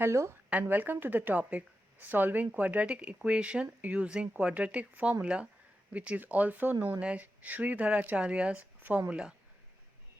Hello and welcome to the topic solving quadratic equation using quadratic formula, which is also known as Sridharacharya's formula.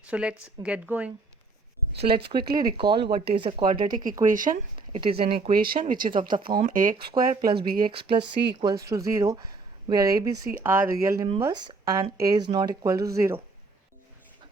So let's get going. So let's quickly recall what is a quadratic equation. It is an equation which is of the form ax square plus bx plus c equals to 0, where a, b, c are real numbers and a is not equal to 0.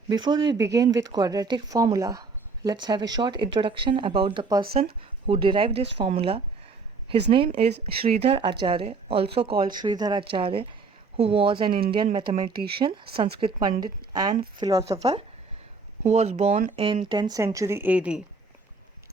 Before we begin with quadratic formula, let's have a short introduction about the person who derived this formula. His name is Sridhar Acharya, also called Sridhar Acharya, who was an Indian mathematician, Sanskrit Pandit and philosopher who was born in 10th century AD.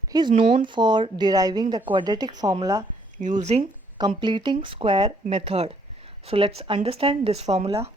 He is known for deriving the quadratic formula using completing square method. So let's understand this formula.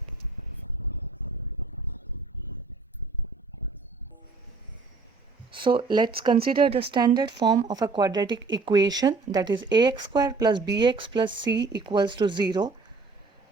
So let's consider the standard form of a quadratic equation, that is ax square plus bx plus c equals to 0.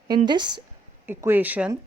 In this equation,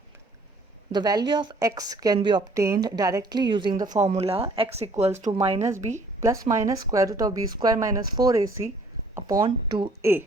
the value of x can be obtained directly using the formula x equals to minus b plus minus square root of b square minus 4ac upon 2a.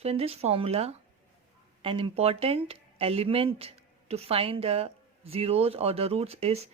So in this formula, an important element to find the zeros or the roots is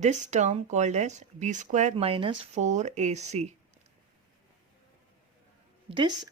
this term called as b square minus 4ac. This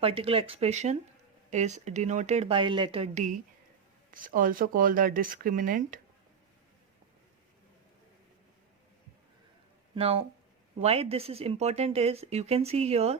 particular expression is denoted by letter D. It's also called the discriminant. Now, why this is important is, you can see here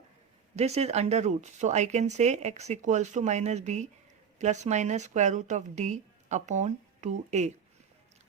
this is under roots. So I can say x equals to minus b plus minus square root of d upon 2a.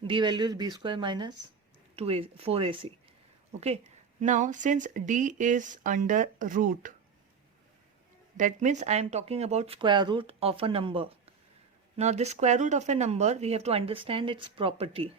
D value is b square minus 4ac. Okay. Now, since d is under root, that means I am talking about square root of a number. Now this square root of a number, we have to understand its property.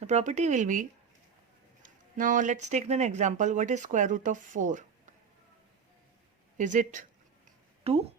The property will be, now let's take an example. What is square root of 4? Is it 2?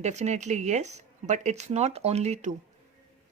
Definitely yes, but it's not only 2.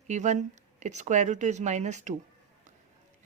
Even its square root is minus 2.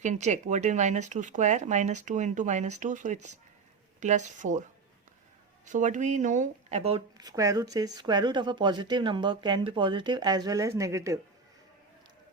You can check what is minus 2 square, minus 2 into minus 2, so it's plus 4. So what we know about square roots is square root of a positive number can be positive as well as negative.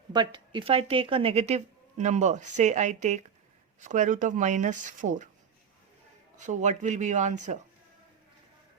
But if I take a negative number, say I take square root of minus 4. So what will be your answer?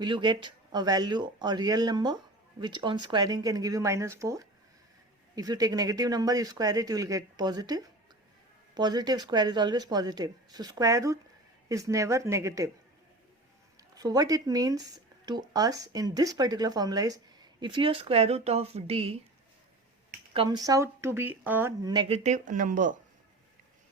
Will you get a value, a real number, which on squaring can give you minus 4? If you take negative number, you square it, you will get positive. Positive square is always positive. So square root is never negative. So what it means to us in this particular formula is, if your square root of d comes out to be a negative number,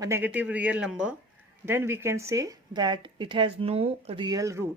a negative real number, then we can say that it has no real root.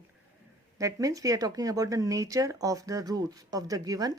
That means we are talking about the nature of the roots of the given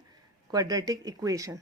quadratic equation.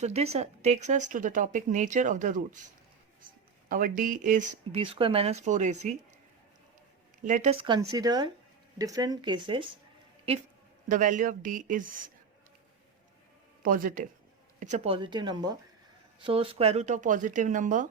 So this takes us to the topic nature of the roots. Our d is b square minus 4ac. Let us consider different cases if the value of d is positive. It's a positive number. So square root of positive number,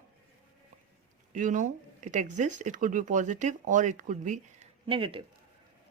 it exists. It could be positive or it could be negative.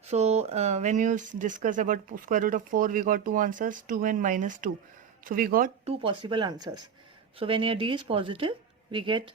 So when you discuss about square root of 4, we got two answers, 2 and minus 2. So we got two possible answers. So when your d is positive, we get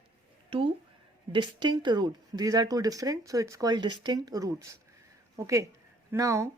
two distinct roots. These are two different, so it's called distinct roots. Okay. Now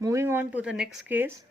moving on to the next case.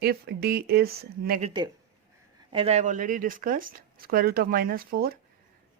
If d is negative, as I have already discussed, square root of minus 4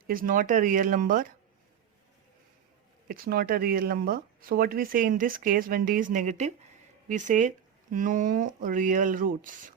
is not a real number. It's not a real number. So what we say in this case, when d is negative, we say no real roots.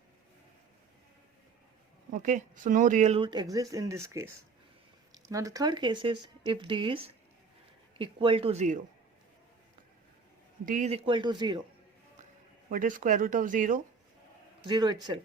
Okay, so no real root exists in this case. Now the third case is if d is equal to 0. D is equal to 0. What is square root of 0? 0 itself.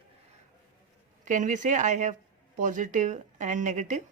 Can we say I have positive and negative?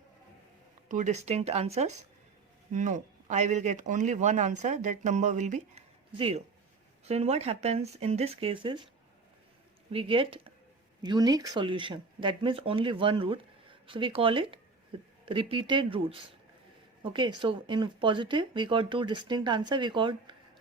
Two distinct answers? No. I will get only one answer. That number will be 0. So in what happens in this case is, we get unique solution. That means only one root. So we call it repeated roots. Okay, so in positive we got two distinct answer, we got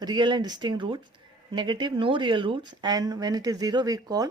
real and distinct roots. Negative, no real roots, and when it is 0 we call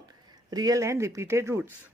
real and repeated roots.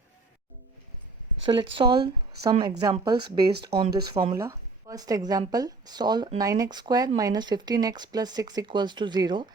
So let's solve some examples based on this formula. First example, solve 9x square minus 15x plus 6 equals to 0.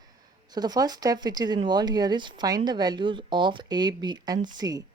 So the first step which is involved here is find the values of a, b and c.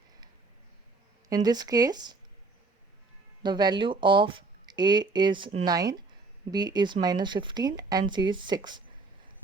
In this case, the value of a is 9, b is minus 15 and c is 6.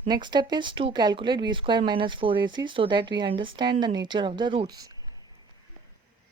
Next step is to calculate b square minus 4ac so that we understand the nature of the roots.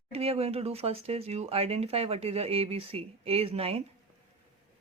What we are going to do first is you identify what is your a, b, c. A is 9,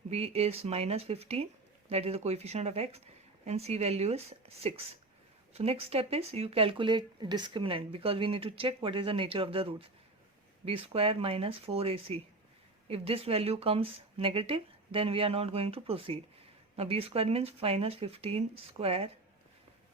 b is minus 15, that is the coefficient of x, and c value is 6. So next step is you calculate discriminant because we need to check what is the nature of the roots. B square minus 4ac. If this value comes negative, then we are not going to proceed. Now b square means minus 15 square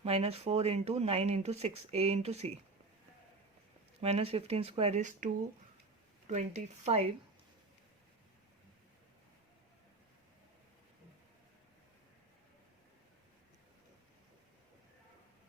minus 4 into 9 into 6, a into c. Minus 15 square is 225.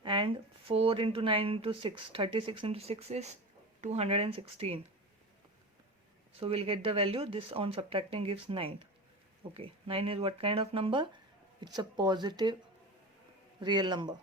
And 4 into 9 into 6, 36 into 6 is 216. So we'll get the value, this on subtracting gives 9. Okay, 9 is what kind of number? It's a positive real number.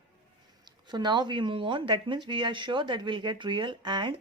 So now we move on. That means we are sure that we'll get real and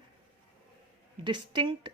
distinct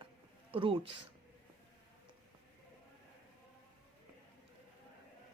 roots.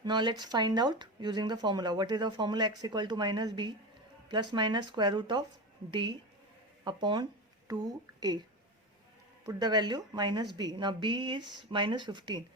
Now let's find out using the formula. What is the formula? X equal to minus b plus minus square root of d upon 2a. Put the value minus b. Now b is minus 15.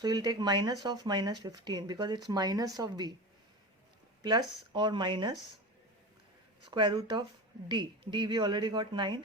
So you'll take minus of minus 15 because it's minus of b, plus or minus square root of d. D we already got 9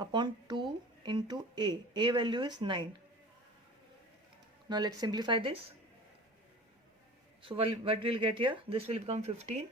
upon 2 into a. A value is 9. Now let's simplify this. So what we'll get here? This will become 15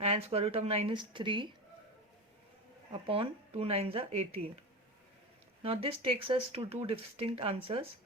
and square root of 9 is 3 upon 2 9s are 18. Now this takes us to two distinct answers.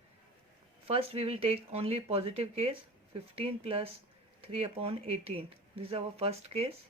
First we will take only positive case, 15 plus 3 upon 18. This is our first case.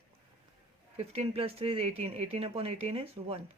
15 plus 3 is 18. 18 upon 18 is 1.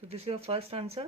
So this is your first answer.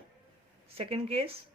Second case,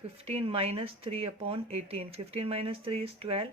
15 minus 3 upon 18. 15 minus 3 is 12.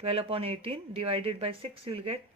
12 upon 18 divided by 6, you will get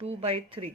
2 by 3.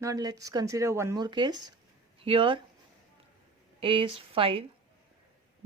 Now let's consider one more case. Here a is 5,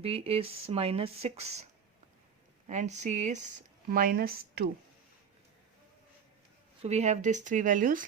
b is minus 6 and c is minus 2. So we have these three values.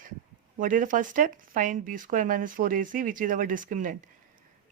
What is the first step? Find b square minus 4ac, which is our discriminant.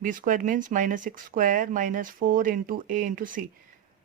B square means minus 6 square minus 4 into a into c.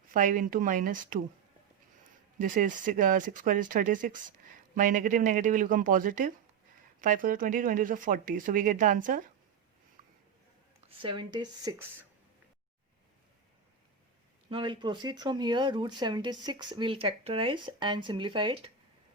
5 into minus 2. This is 6 square is 36. My negative will become positive. 5 4 20, 20 is 40. So we get the answer 76. Now we'll proceed from here. Root 76 we'll factorize and simplify it.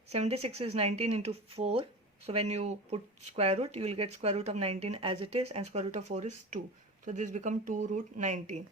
76 is 19 into 4. So when you put square root, you will get square root of 19 as it is, and square root of 4 is 2. So this become 2 root 19.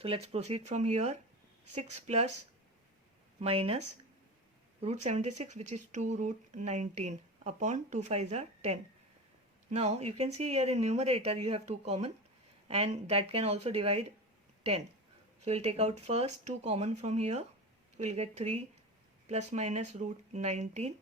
So let's proceed from here. 6 plus minus root 76, which is 2 root 19 upon 2 5s are 10. Now you can see here in numerator you have 2 common, and that can also divide 10. So we'll take out first 2 common from here. We'll get 3 plus minus root 19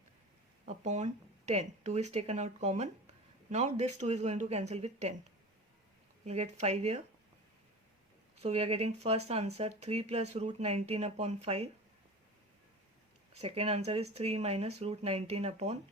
upon 10. 2 is taken out common. Now this 2 is going to cancel with 10. We'll get 5 here. So we are getting first answer 3 plus root 19 upon 5. Second answer is 3 minus root 19 upon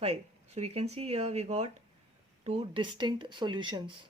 5. So we can see here we got two distinct solutions.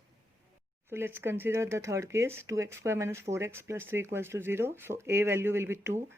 So let's consider the third case. 2x square minus 4x plus 3 equals to 0. So a value will be 2,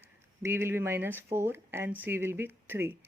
b will be minus 4 and c will be 3.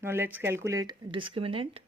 Now let's calculate discriminant.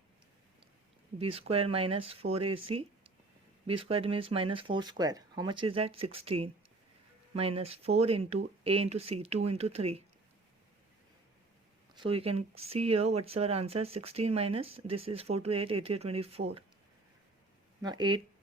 B square minus 4ac. B square means minus 4 square. How much is that? 16. Minus 4 into a into c, 2 into 3. So you can see here what's our answer. 16 minus, this is 4 to 8, 8 to 24. Now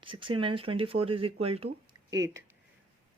16 minus 24 is equal to 8.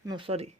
No, sorry.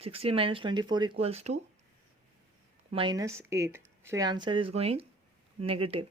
16 minus 24 equals to minus 8. So your answer is going negative.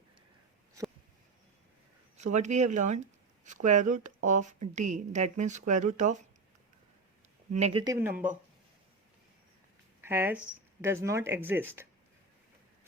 So what we have learned, square root of d, that means square root of negative number does not exist.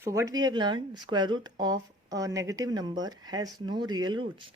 So what we have learned, square root of a negative number has no real roots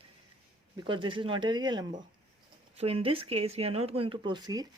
because this is not a real number. So in this case, we are not going to proceed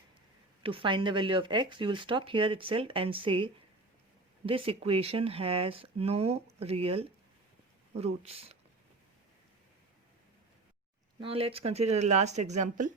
to find the value of x. You will stop here itself and say this equation has no real roots. Now let's consider the last example.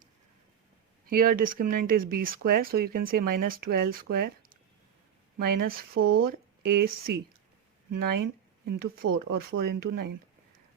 Here discriminant is b square, so you can say minus 12 square minus 4ac, 9 into 4 or 4 into 9.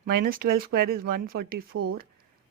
Minus 12 square is 144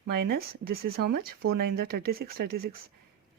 minus, this is how much? 4 9s are 36, 36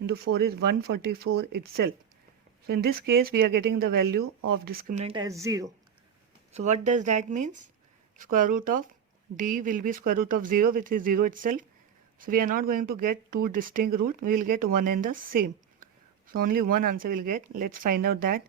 into 4 is 144 itself. So in this case we are getting the value of discriminant as 0. So what does that mean? Square root of d will be square root of 0, which is 0 itself. So we are not going to get two distinct roots, we will get one and the same. So only one answer will get. Let's find out that.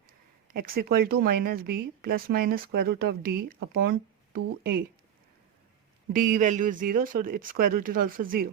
X equal to minus b plus minus square root of d upon 2a. D value is 0, so its square root is also 0.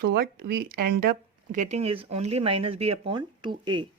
So what we end up getting is only minus b upon 2a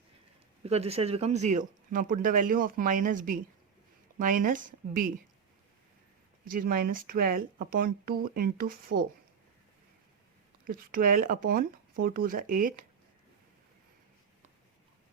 because this has become 0. Now put the value of minus b, which is minus 12 upon 2 into 4. It's 12 upon 4 2s are 8.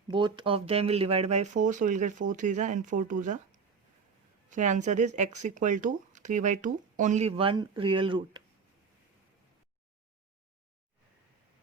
Both of them will divide by 4, so we'll get 4 3s are and 4 2s are. So the answer is x equal to 3 by 2, only one real root.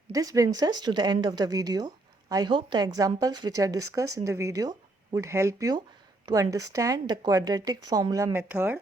This brings us to the end of the video. I hope the examples which are discussed in the video would help you to understand the quadratic formula method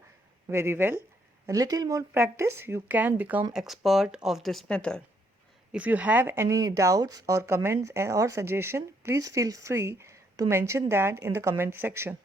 very well. A little more practice, you can become expert of this method. If you have any doubts or comments or suggestion, please feel free to mention that in the comment section.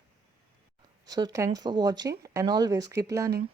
So thanks for watching and always keep learning.